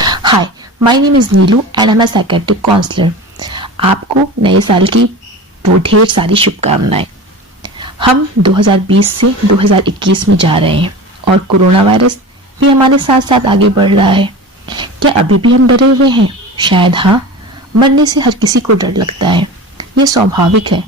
Hi, my name is Neelu and I am a psychiatric counsellor. आपको नए साल की ढेर सारी शुभकामनाएं। हम 2020 से 2021 में जा रहे हैं और कोरोना वायरस भी हमारे साथ साथ आगे बढ़ रहा है। क्या अभी भी हम डरे हुए हैं? शायद हाँ। मरने से हर किसी को डर लगता है, ये स्वाभाविक है।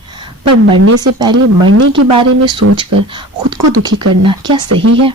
पर मरने से पहले मरने के बारे में सोचकर खुद को दुखी करना क्या सही है?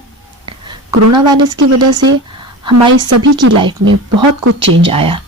कोरोना वायरस की वजह से हमारी सभी की लाइफ में बहुत कुछ चेंज आया।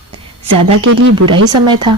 ज्यादा के लिए बुरा ही समय था।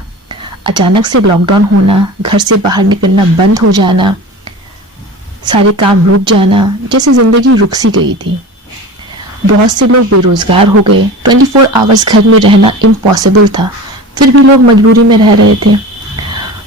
अचानक से लॉकडाउन होना, घर से बाहर निकलना बंद हो जाना, सारे काम रुक जाना, जैसे जिंदगी रुक सी गई थी। बहुत से लोग बेरोजगार हो गए। 24 आवर्स घर में रहना इम्पॉसिबल था, फिर भी लोग मजबूरी में रह रहे थे।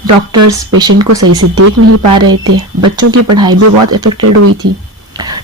डॉक्टर्स पेशेंट को सही से देख नहीं पा रहे थे। बच्चों की पढ़ाई भी बहुत इफेक्टेड हुई थी।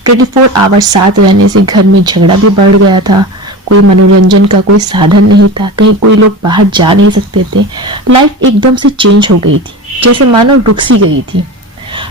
24 आवर्स साथ रहने से घर में झगड़ा भी बढ़ गया था। कोई मनोरंजन का कोई साधन नहीं था, कहीं कोई लोग बाहर जा नहीं सकते थे। लाइफ एकदम से चेंज हो गई थी, जैसे मानो रुक सी गई थी।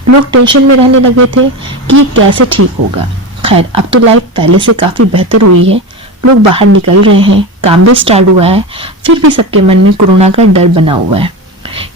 लोग टेंशन में रहने लगे थे कि ये कैसे ठीक होगा। खैर, अब तो लाइफ पहले से काफी बेहतर हुई है। लोग बाहर निकल रहे हैं, काम भी स्टार्ट हुआ है, फिर भी सबके मन में कोरोना का डर बना हुआ है।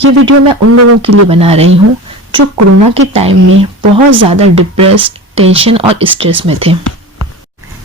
ये वीडियो मैं उन लोगों के लिए बना रही हूँ जो कोरोना के टाइम में बहुत ज्यादा डिप्रेस्ड, टेंशन और स्ट्रेस में थे।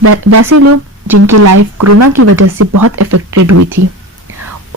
वैसे लोग जिनकी लाइफ कोरोना की वजह से बहुत इफेक्टेड हुई थी,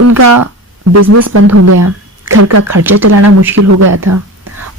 उनका बिजनेस बंद हो गया, घर का खर्चा चलाना मुश्किल हो गया था,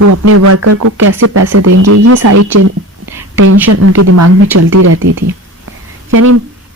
वो अपने वर्कर को कैसे पैसे देंगे, ये सारी टेंशन उनके दिमाग में चलती रहती थी। यानी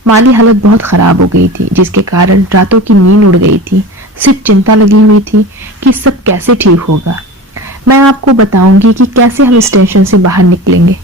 माली हालत बहुत खराब हो गई थी, जिसके कारण रातों की नींद उड़ गई थी। सिर्फ चिंता लगी हुई थी कि सब कैसे ठीक होगा। मैं आपको बताऊंगी कि कैसे हम इस टेंशन से बाहर निकलेंगे।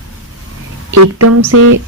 एकदम से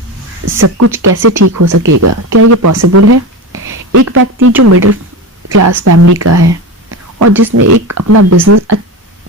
सब कुछ कैसे ठीक हो सकेगा? क्या ये पॉसिबल है? एक व्यक्ति जो मिडिल क्लास फैमिली का है और जिसने एक अपना बिजनेस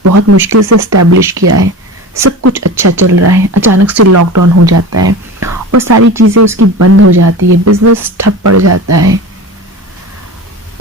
बहुत मुश्किल से एस्टेब्लिश किया है, सब कुछ अच्छा चल रहा है, अचानक से लॉकडाउन हो जाता है और सारी चीजें उसकी बंद हो जाती है, बिजनेस ठप पड़ जाता है।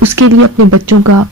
उसके लिए अपने बच्चों का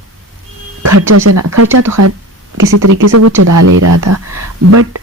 खर्चा तो खैर किसी तरीके से वो चला ले रहा था, बट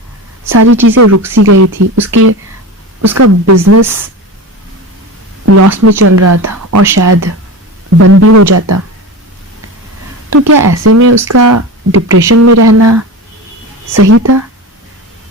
सारी चीजें रुक सी गई थी। उसका बिजनेस लॉस में चल रहा था और शायद बंद भी हो जाता। तो क्या ऐसे में उसका डिप्रेशन में रहना सही था?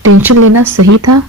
टेंशन लेना सही था?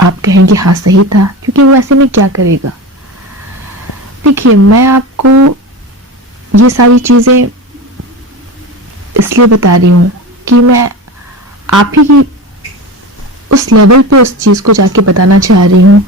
आप कहेंगे हाँ सही था, क्योंकि वो ऐसे में क्या करेगा। देखिए, मैं आपको ये सारी चीजें इसलिए बता रही हूँ कि मैं आप ही की उस लेवल पे उस चीज को जाके बताना चाह रही हूँ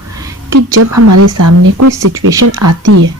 कि जब हमारे सामने कोई सिचुएशन आती है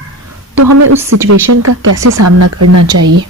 तो हमें उस सिचुएशन का कैसे सामना करना चाहिए।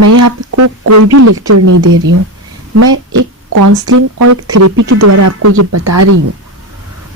मैं यहाँ पे कोई भी लेक्चर नहीं दे रही हूँ, मैं एक काउंसलिंग और एक थेरेपी के द्वारा आपको ये बता रही हूँ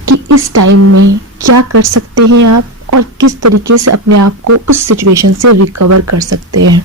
कि इस टाइम में क्या कर सकते हैं आप और किस तरीके से अपने आप को उस सिचुएशन से रिकवर कर सकते हैं।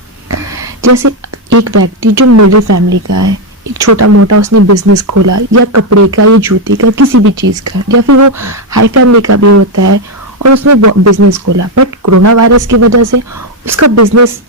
जैसे एक व्यक्ति जो मिडिल फैमिली का है, एक छोटा मोटा उसने बिजनेस खोला, या कपड़े का या जूते का, किसी भी चीज का, या फिर वो हाई फैमिली का भी होता है और उसने बिजनेस खोला, बट कोरोना वायरस की वजह से उसका बिजनेस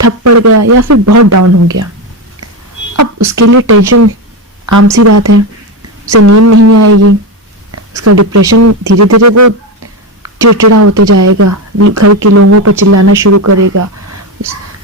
ठप पड़ गया या फिर बहुत डाउन हो गया। अब उसके लिए टेंशन आम सी बात है, उसे नींद नहीं आएगी, उसका डिप्रेशन धीरे धीरे वो चिड़चिड़ा होते जाएगा, घर के लोगों पर चिल्लाना शुरू करेगा,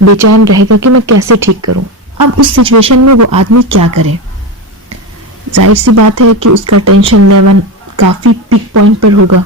बेचैन रहेगा कि मैं कैसे ठीक करूं। अब उस सिचुएशन में वो आदमी क्या करे? जाहिर सी बात है कि उसका टेंशन लेवल काफी पीक पॉइंट पर होगा।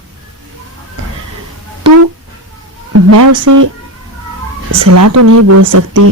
तो मैं उसे सलाह तो नहीं बोल सकती,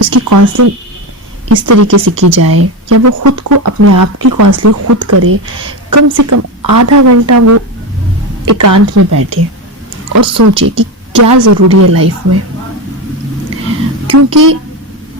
उसकी काउंसलिंग इस तरीके से की जाए या वो खुद को अपने आप की काउंसलिंग खुद करे। कम से कम आधा घंटा वो एकांत में बैठे और सोचे कि क्या जरूरी है लाइफ में, क्योंकि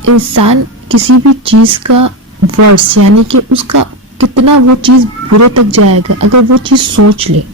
इंसान किसी भी चीज का वर्स यानी कि उसका कितना वो चीज बुरे तक जाएगा अगर वो चीज सोच ले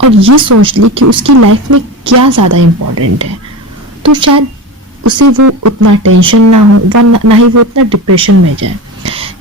और ये सोच ले कि उसकी लाइफ में क्या ज्यादा इम्पोर्टेंट है, तो शायद उसे वो उतना टेंशन ना हो, व ना ही वो उतना डिप्रेशन में जाए।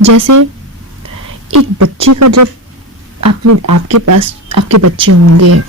जैसे एक बच्चे का जब आपके पास आपके बच्चे होंगे,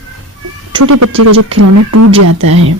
छोटे बच्चे का जब खिलौना टूट जाता है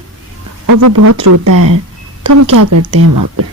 और वो बहुत रोता है, तो हम क्या करते हैं वहां पर?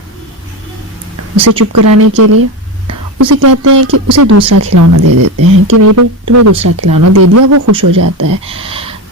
उसे चुप कराने के लिए उसे कहते हैं कि उसे दूसरा खिलौना दे देते हैं कि नहीं भाई तुम्हें दूसरा खिलौना दे दिया, वो खुश हो जाता है।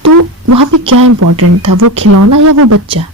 तो वहाँ पे क्या इम्पोर्टेंट था, वो खिलौना या वो बच्चा?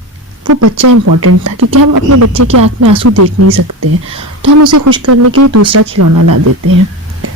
वो बच्चा इम्पोर्टेंट था, क्योंकि हम अपने बच्चे की आंख में आंसू देख नहीं सकते हैं, तो हम उसे खुश करने के लिए दूसरा खिलौना ला देते हैं,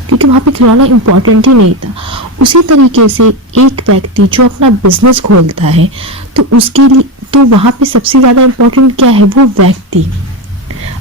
क्योंकि वहाँ पे खिलौना इम्पोर्टेंट ही नहीं था। उसी तरीके से एक व्यक्ति जो अपना बिजनेस खोलता है, तो उसके लिए तो वहाँ पे सबसे ज़्यादा इम्पोर्टेंट क्या है? वो व्यक्ति।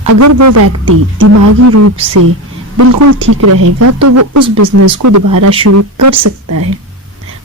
अगर वो व्यक्ति दिमागी रूप से बिल्कुल ठीक रहेगा तो वो उस बिजनेस को दोबारा शुरू कर सकता है।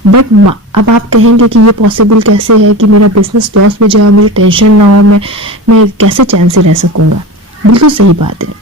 बट अब आप कहेंगे कि ये पॉसिबल कैसे है कि मेरा बिजनेस लॉस में जाए, मुझे टेंशन ना हो, मैं कैसे चैन से रह सकूंगा? बिल्कुल सही बात है,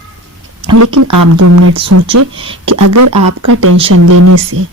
लेकिन आप 2 मिनट सोचें कि अगर आपका टेंशन लेने से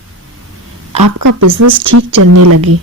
आपका बिजनेस ठीक चलने लगे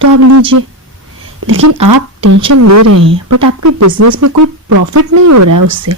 तो आप लीजिए, लेकिन आप टेंशन ले रहे हैं बट आपके बिजनेस में कोई प्रॉफिट नहीं हो रहा है उससे,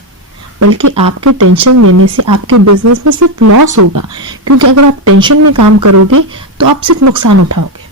बल्कि आपके टेंशन लेने से आपके बिजनेस में सिर्फ लॉस होगा, क्योंकि अगर आप टेंशन में काम करोगे तो आप सिर्फ नुकसान उठाओगे।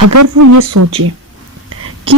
अगर वो ये सोचे कि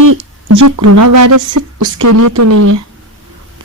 ये कोरोना वायरस सिर्फ उसके लिए तो नहीं है,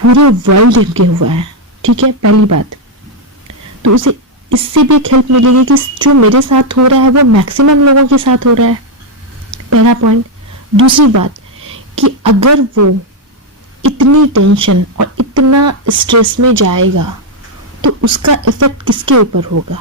पूरे वर्ल्ड के हुआ है, ठीक है, पहली बात, तो उसे इससे भी एक हेल्प मिलेगी कि जो मेरे साथ हो रहा है वो मैक्सिमम लोगों के साथ हो रहा है, पहला पॉइंट। दूसरी बात कि अगर वो इतनी टेंशन और इतना स्ट्रेस में जाएगा तो उसका इफेक्ट किसके ऊपर होगा?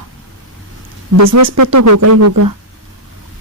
बिजनेस पे तो होगा ही होगा,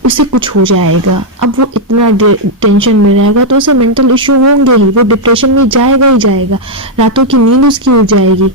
उसे कुछ हो जाएगा। अब वो इतना टेंशन में रहेगा तो उसे मेंटल इश्यू होंगे ही, वो डिप्रेशन में जाएगा ही जाएगा, रातों की नींद उसकी उड़ जाएगी,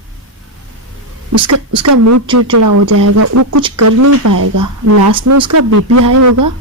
उसका मूड चिड़चिड़ा हो जाएगा, वो कुछ कर नहीं पाएगा, लास्ट में उसका बीपी हाई होगा,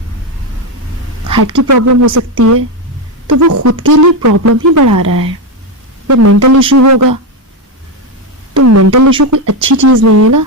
हार्ट की प्रॉब्लम हो सकती है, तो वो खुद के लिए प्रॉब्लम ही बढ़ा रहा है। वो मेंटल इश्यू होगा, तो मेंटल इश्यू कोई अच्छी चीज नहीं है ना।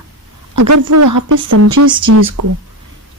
अगर वो यहाँ पे समझे इस चीज को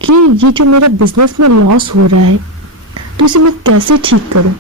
कि ये जो मेरा बिजनेस में लॉस हो रहा है तो इसे मैं कैसे ठीक करूं।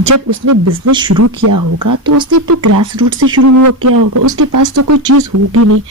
जब उसने बिजनेस शुरू किया होगा तो उसने तो ग्रास रूट से शुरू हुआ किया होगा, उसके पास तो कोई चीज होगी नहीं,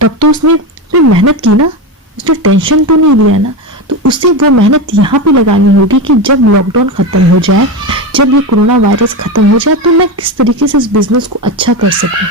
तब तो उसने मेहनत की ना, उसने टेंशन तो नहीं लिया ना। तो उससे वो मेहनत यहाँ पे लगानी होगी कि जब लॉकडाउन खत्म हो जाए, जब ये कोरोना वायरस खत्म हो जाए, तो मैं किस तरीके से इस बिजनेस को अच्छा कर सकूं।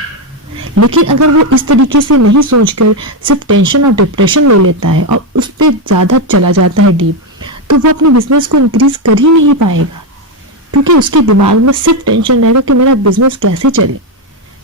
लेकिन अगर वो इस तरीके से नहीं सोचकर सिर्फ टेंशन और डिप्रेशन ले लेता है और उस पर ज्यादा चला जाता है डीप, तो वो अपने बिजनेस को इंक्रीज कर ही नहीं पाएगा, क्योंकि उसके दिमाग में सिर्फ टेंशन रहेगा कि मेरा बिजनेस कैसे चले।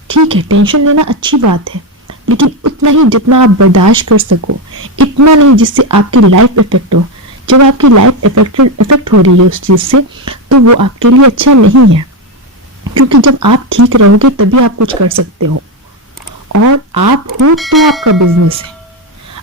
ठीक है, टेंशन लेना अच्छी बात है, लेकिन उतना ही जितना आप बर्दाश्त कर सको, इतना नहीं जिससे आपकी लाइफ इफेक्ट हो। जब आपकी लाइफ इफेक्ट हो रही है उस चीज से, तो वो आपके लिए अच्छा नहीं है, क्योंकि जब आप ठीक रहोगे तभी आप कुछ कर सकते हो, और आप हो तो आपका बिजनेस है।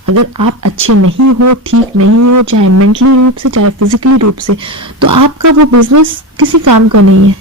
अगर आप अच्छे नहीं हो, ठीक नहीं हो, चाहे मेंटली रूप से चाहे फिजिकली रूप से, तो आपका वो बिजनेस किसी काम का नहीं है।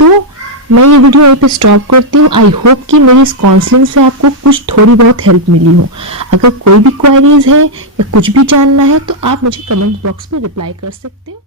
तो मैं ये वीडियो यहीं पे स्टॉप करती हूँ। आई होप कि मेरी इस काउंसलिंग से आपको कुछ थोड़ी बहुत हेल्प मिली हो। अगर कोई भी क्वेरीज है या कुछ भी जानना है तो आप मुझे कमेंट बॉक्स में रिप्लाई कर सकते हो।